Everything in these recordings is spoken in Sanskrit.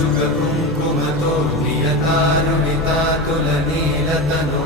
कुङ्कुमतो नियतारुणितातुलनीलतनो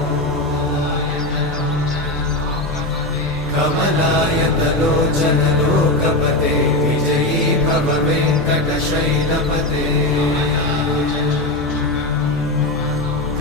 कमलायतलोचनलोकपते विजयी भव वेङ्कटशैलपते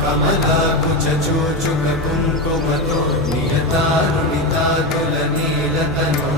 कमलाकुचूचुककुङ्कुमतो नियतारुणितातुलनीलतनो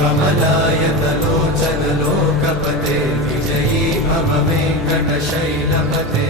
कमलायतलोचनलोकपते विजयी भव वेङ्कटशैलपते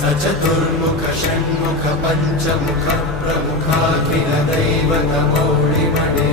सचतुर्मुख षण्मुख पञ्चमुख प्रमुखाखिल दैवतमौळिमणे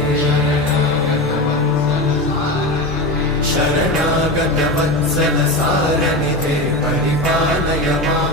शरणागत वत्सल सारनिधे परिपालय मां